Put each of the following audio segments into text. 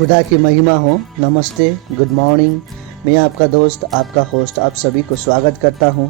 खुदा की महिमा हो। नमस्ते, गुड मॉर्निंग। मैं आपका दोस्त, आपका होस्ट आप सभी को स्वागत करता हूँ।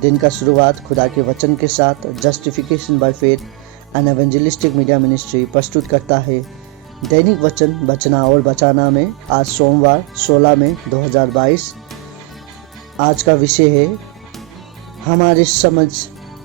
दिन का शुरुआत खुदा के वचन के साथ justification by faith and evangelistic media ministry प्रस्तुत करता है। दैनिक वचन बचना और बचाना में आज सोमवार 16 मई 2022। आज का विषय है हमारे समझ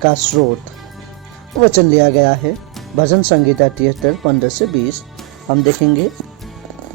का स्रोत। वचन लिया गया है भजन संगीता 73 15 से 20। हम देखेंगे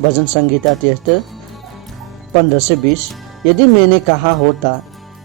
भजन संगीता 73 15 से 20। यदि मैंने कहा होता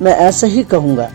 मैं ऐसा ही कहूँगा,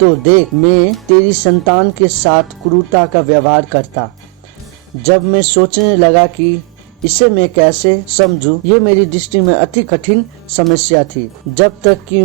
तो देख मैं तेरी संतान के साथ क्रूरता का व्यवहार करता। जब मैं सोचने लगा कि इसे मैं कैसे समझूं, ये मेरी दृष्टि में अति कठिन समस्या थी। जब तक कि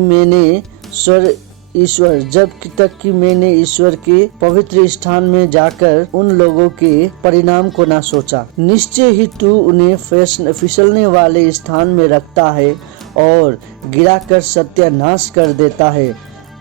मैंने ईश्वर के पवित्र स्थान में जाकर उन लोगों के परिणाम को ना सोचा। निश्चय ही तू उन्हें फिसलने वाले स्थान में रखता है और गिराकर सत्यानाश कर देता है।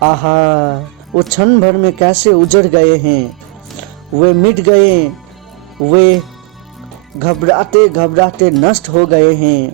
आहा, वो क्षण भर में कैसे उजड़ गए हैं, वे मिट गए, वे घबराते घबराते नष्ट हो गए हैं।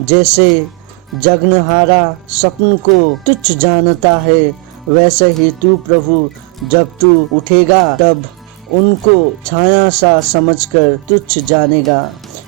जैसे जगनहारा सपन को तुच्छ जानता है, वैसे ही तू प्रभु जब तू उठेगा तब उनको छाया सा समझकर तुच्छ जानेगा।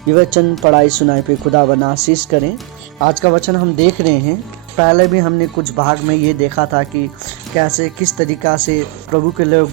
ये वचन पढ़ाई सुनाई पे खुदा बना आशीष करें। आज का वचन हम देख रहे हैं। पहले भी हमने कुछ भाग में ये देखा था कि कैसे किस तरीका से प्रभु के लोग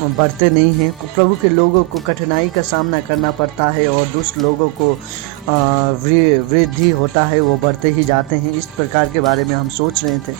बढ़ते नहीं हैं, प्रभु के लोगों को कठिनाई का सामना करना पड़ता है और दुष्ट लोगों को वृद्धि होता है, वो बढ़ते ही जाते हैं। इस प्रकार के बारे में हम सोच रहे थे।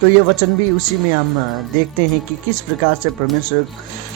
तो ये वचन भी उसी में हम देखते हैं कि किस प्रकार से परमेश्वर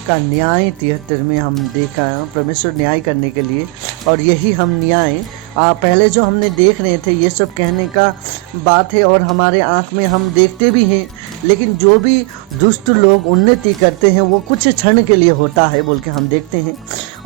का न्याय 73 में हम देखा, परमेश्वर न्याय करने के लिए। और यही हम न्याय पहले जो हमने देख रहे थे, ये सब कहने का बात है और हमारे आँख में हम देखते भी हैं। लेकिन जो भी दुष्ट लोग उन्नति करते हैं वो कुछ क्षण के लिए होता है बोल के हम देखते हैं।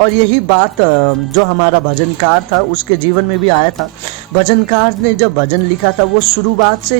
और यही बात जो हमारा भजनकार था उसके जीवन में भी आया था। भजनकार ने जब भजन लिखा था वो शुरुआत से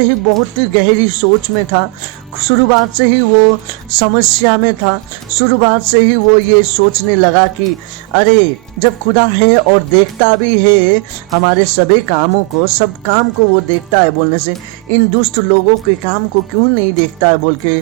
ही बहुत गहरी सोच में था। शुरुआत से ही वो समस्या में था। शुरुआत से ही वो ये सोचने लगा कि अरे, जब खुदा है और देखता भी है हमारे सभी कामों को, सब काम को वो देखता है, बोलने से इन दुष्ट लोगों के काम को क्यों नहीं देखता है बोल के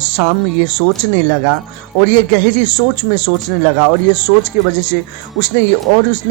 शाम ये सोचने लगा। और ये गहरी सोच में सोचने लगा और ये सोच की वजह से उसने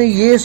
ये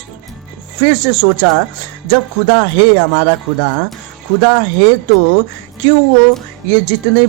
फिर से सोचा, जब खुदा है, हमारा खुदा है तो क्यों वो ये जितने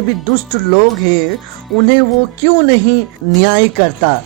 भी दुष्ट लोग हैं उन्हें वो क्यों नहीं न्याय करता,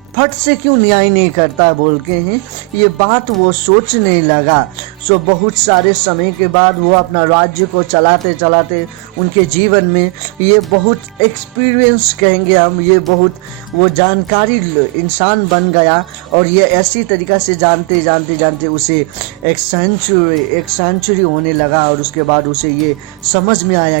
फट से क्यों न्याय नहीं करता बोल के हैं ये बात वो सोचने लगा। सो बहुत सारे समय के बाद वो अपना राज्य को चलाते चलाते उनके जीवन में ये बहुत एक्सपीरियंस कहेंगे हम, ये बहुत वो जानकारी इंसान बन गया। और ये ऐसी तरीक़ा से जानते उसे एक सेंचुरी होने लगा। और उसके बाद उसे ये समझ में आया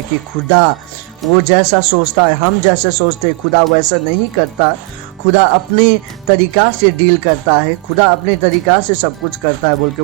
कि खुदा वो जैसा सोचता है, हम जैसे सोचते हैं, खुदा वैसा नहीं करता। खुदा अपने तरीक़ा से डील करता है, खुदा अपने तरीक़ा से सब कुछ करता है बोल के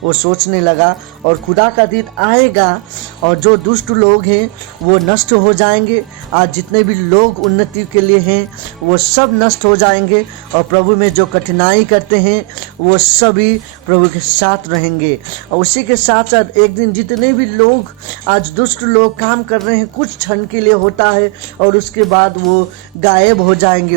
वो सोचने लगा। और खुदा का दिन आएगा और जो दुष्ट लोग हैं वो नष्ट हो जाएंगे। आज जितने भी लोग उन्नति के लिए हैं वो सब नष्ट हो जाएंगे और प्रभु में जो कठिनाई करते हैं वो सभी प्रभु के साथ रहेंगे। और उसी के साथ साथ एक दिन जितने भी लोग आज दुष्ट लोग काम कर रहे हैं, कुछ क्षण के लिए होता है और उसके बाद वो गायब हो जाएंगे।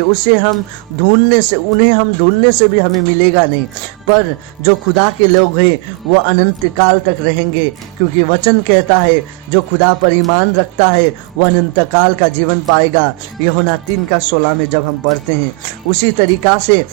उन्हें हम ढूंढने से भी हमें मिलेगा नहीं। पर जो खुदा के लोग हैं वो अनंत काल तक रहेंगे, क्योंकि वचन कहता है जो खुदा पर ईमान रखता है वो अनंत काल का जीवन पाएगा। यूहन्ना 3:16 में जब हम पढ़ते हैं, उसी तरीक़ा से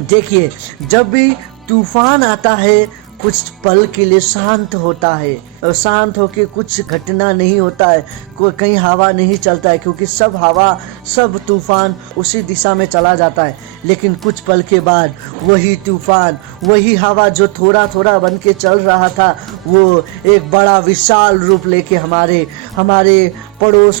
देखिए, जब भी तूफान आता है कुछ पल के लिए शांत होता है और शांत होके कुछ घटना नहीं होता है, कोई कहीं हवा नहीं चलता है, क्योंकि सब हवा सब तूफान उसी दिशा में चला जाता है। लेकिन कुछ पल के बाद वही तूफान, वही हवा जो थोड़ा थोड़ा बन के चल रहा था वो एक बड़ा विशाल रूप लेके हमारे पड़ोस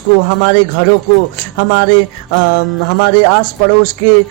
को, हमारे घरों को, हमारे आस पड़ोस के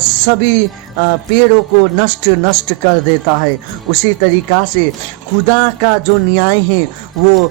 सभी पेड़ों को नष्ट कर देता है। उसी तरीक़ा से खुदा का जो न्याय है वो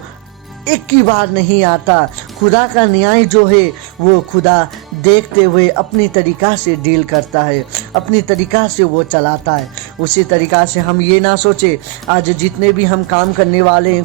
एक ही बार नहीं आता। खुदा का न्याय जो है वो खुदा देखते हुए अपनी तरीका से डील करता है, अपनी तरीका से वो चलाता है। उसी तरीका से हम ये ना सोचे आज जितने भी हम काम करने वाले हैं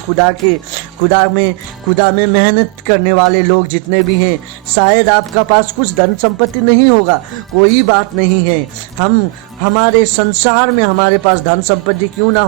खुदा में मेहनत करने वाले लोग जितने भी हैं, शायद आपका पास कुछ धन संपत्ति नहीं होगा, कोई बात नहीं है। हमारे संसार में हमारे पास धन संपत्ति क्यों ना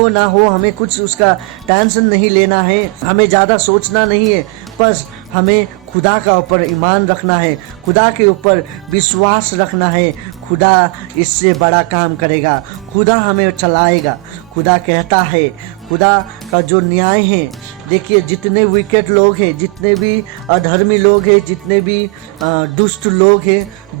हो, हमें कुछ उसका टेंशन नहीं लेना है, हमें ज़्यादा सोचना नहीं है। बस हमें खुदा का ऊपर ईमान रखना है, खुदा के ऊपर विश्वास रखना है। खुदा इससे बड़ा काम करेगा, खुदा हमें चलाएगा। खुदा कहता है, खुदा का जो न्याय है, देखिए जितने विकेट लोग हैं, जितने भी अधर्मी लोग हैं, जितने भी दुष्ट लोग हैं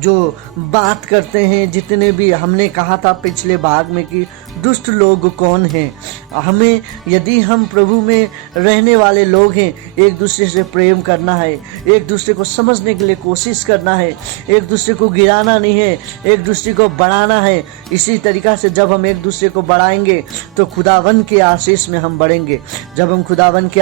जो बात करते हैं, जितने भी हमने कहा था पिछले भाग में कि दुष्ट लोग कौन हैं। हमें यदि हम प्रभु में रहने वाले लोग हैं, एक दूसरे से प्रेम करना है, एक दूसरे को समझने के लिए कोशिश करना है, एक दूसरे को गिराना नहीं है, एक दूसरे को बढ़ाना है। इसी तरीक़ा से जब हम एक दूसरे को बढ़ाएंगे तो खुदावन के आशीष में हम बढ़ेंगे। जब हम खुदावन के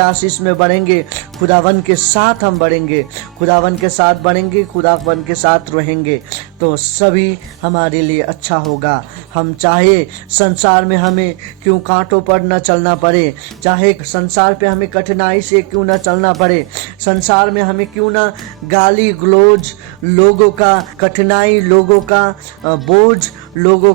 आशीष में बढ़ेंगे, खुदावन के साथ हम बढ़ेंगे, खुदावन के साथ बढ़ेंगे, खुदावन के साथ रहेंगे तो सभी हमारे लिए अच्छा होगा। हम चाहे संसार में हमें क्यों कांटों पर न चलना पड़े, चाहे संसार पे हमें कठिनाई से क्यों न चलना पड़े, संसार में हमें क्यों न गाली गलौज, लोगों का कठिनाई, लोगों का बोझ, लोगों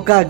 का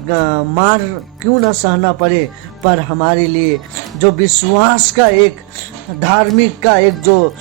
मार क्यों न सहना पड़े, पर हमारे लिए जो विश्वास का एक धार्मिक का एक जो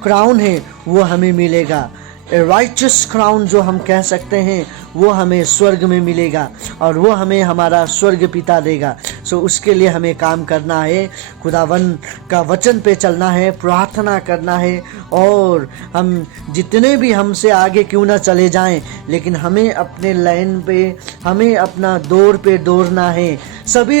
क्राउन है वो हमें मिलेगा। राइचस क्राउन जो हम कह सकते हैं वो हमें स्वर्ग में मिलेगा और वो हमें हमारा स्वर्ग पिता देगा। सो उसके लिए हमें काम करना है, खुदावन का वचन पे चलना है, प्रार्थना करना है। और हम जितने भी हमसे आगे क्यों ना चले जाएं, लेकिन हमें अपने लाइन पे, हमें अपना दौड़ पे दौड़ना है। सभी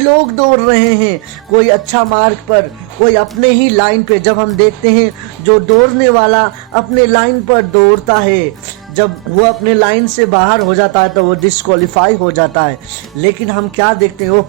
लोग दौड़ रहे हैं, कोई अच्छा मार्ग पर, कोई अपने ही लाइन पे। जब हम देखते हैं जो दौड़ने वाला अपने लाइन पर दौड़ता है, जब वो अपने लाइन से बाहर हो जाता है तो वो डिस्क्वालीफाई हो जाता है। लेकिन हम क्या देखते हैं, वो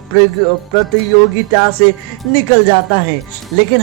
प्रतियोगिता से निकल जाता है। लेकिन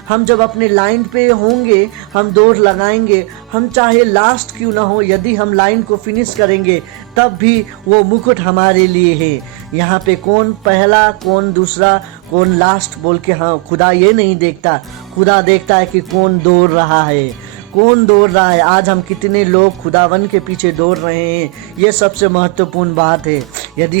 हम जब अपने लाइन पे होंगे, हम दौड़ लगाएंगे, हम चाहे लास्ट क्यों ना हो, यदि हम लाइन को फिनिश करेंगे तब भी वो मुकुट हमारे लिए है। यहाँ पे कौन पहला, कौन दूसरा, कौन लास्ट बोल के हाँ खुदा ये नहीं देखता। खुदा देखता है कि कौन दौड़ रहा है, कौन दौड़ रहा है। आज हम कितने लोग खुदावन के पीछे दौड़ रहे हैं, ये सबसे महत्वपूर्ण बात है। यदि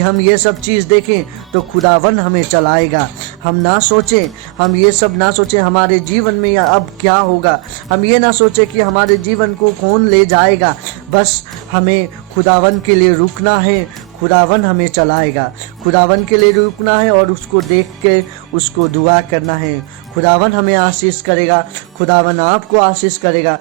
हम ये सब चीज़ देखें तो खुदावन हमें चलाएगा। हम ये सब ना सोचें हमारे जीवन में या अब क्या होगा, हम ये ना सोचें कि हमारे जीवन को कौन ले जाएगा। बस हमें खुदावन के लिए रुकना है, खुदावन हमें चलाएगा। खुदावन के लिए रुकना है और उसको देख के उसको दुआ करना है। खुदावन हमें आशीष करेगा, खुदावन आपको आशीष करेगा,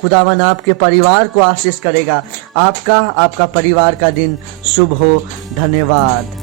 खुदावन आपके परिवार को आशीष करेगा। आपका परिवार का दिन शुभ हो। धन्यवाद।